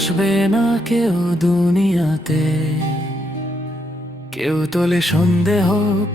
আসবে না কেউ দুনিয়াতে, কেউ তোলে সন্দেহ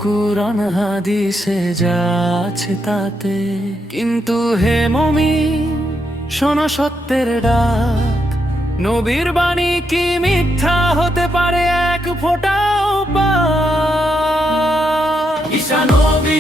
কুরআন হাদিসে যা আছে তাতে। কিন্তু হে মুমিন, শোনো সত্যের ডাক, নবীর বাণী কি মিথ্যা হতে পারে এক ফোঁটাও পাপ? ঈসা নবী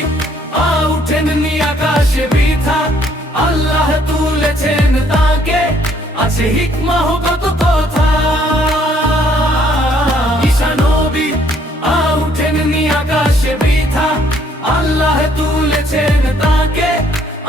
উঠেননি আকাশে বৃথা, আল্লাহ তুলেছেন তাকে, আছে হিকমাহ কত কথা। ঈসা নবী উঠেননি আকাশে বৃথা, আল্লাহ তুলেছেন তাকে,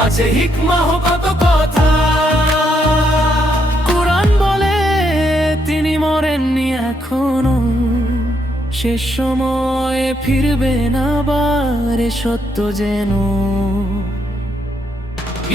আছে হিকমাহ কত কথা। কুরআন বলে তিনি মরেননি এখনো, শেষ সময়ে ফিরবেন আবার, এ সত্য যেন।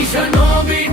ঈসা নবী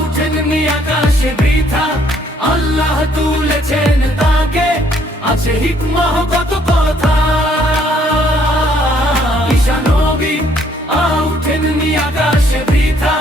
উঠেননি আকাশে বৃথা, আল্লাহ তুলেছেন তাকে, আছে হিকমাহ কত কথা। ঈসা নবী উঠেননি আকাশে বৃথা,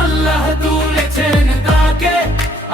আল্লাহ তুলেছেন তাকে,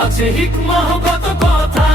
আছে হিকমাহ কত কথা।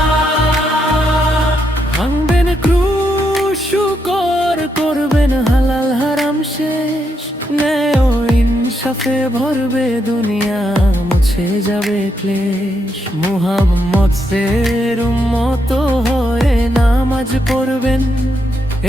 ভাঙবেন ক্রুশ, শুকর করবেন হালাল হারাম শেষ, ন্যায় ও ইনসাফে ভরবে দুনিয়া, মুছে যাবে ক্লেশ। মুহাম্মদের উম্মত হয়ে নামাজ পড়বেন,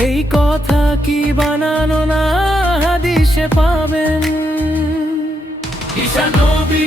এই কথা কি বানানো না হাদিসে পাবেন। ঈসা নবী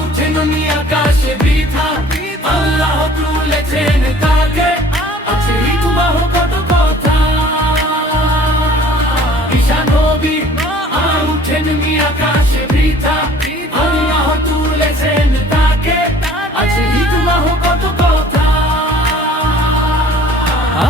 উঠেননি আকাশে বৃথা, আল্লাহ তুলেছেন তাকে, আছে হিকমাহ কত কথা। ঈসা নবী উঠেননি আকাশে বৃথা, আল্লাহ তুলেছেন তাকে, আছে হিকমাহ কত কথা।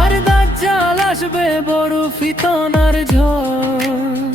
আর দাজ্জাল আসবে বড় ফিতনার ঝড়,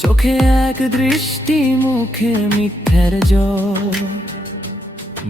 চোখে এক দৃষ্টি মুখে মিথ্যার জ্বর।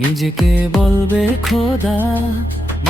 নিজেকে বলবে খোদা,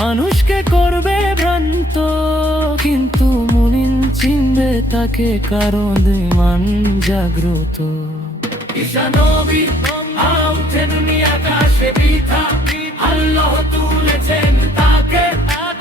মানুষকে করবে ভ্রান্ত, কিন্তু মুমিন চিনবে তাকে, কারণ ঈমান জাগ্রত। ঈসা নবী উঠেননি আকাশে বৃথা, আল্লাহ তুলেছেন তাকে,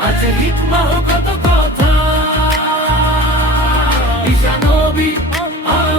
আছে হিকমাহ কত কথা। ঈসা নবী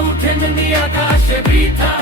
উঠেননি আকাশে বৃথা,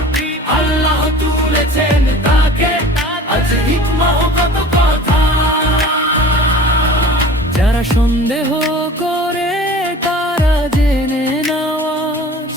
আল্লাহ তুলেছেন তাকে, আছে হিকমাহ কত কথা। যারা সন্দেহ করে তারা জেনে নাওয়াজ,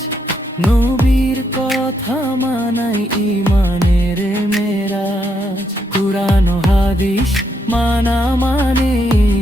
নবীর কথা মানাই ঈমানের মেরাজ। কুরআন ও হাদিস মানা মানে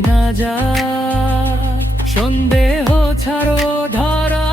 নাজাত, সন্দেহ ছাড়ো ধরা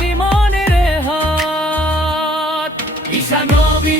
বিমানের হাত। ঈসা নবী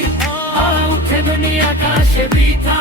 উঠেননি আকাশে বৃথা,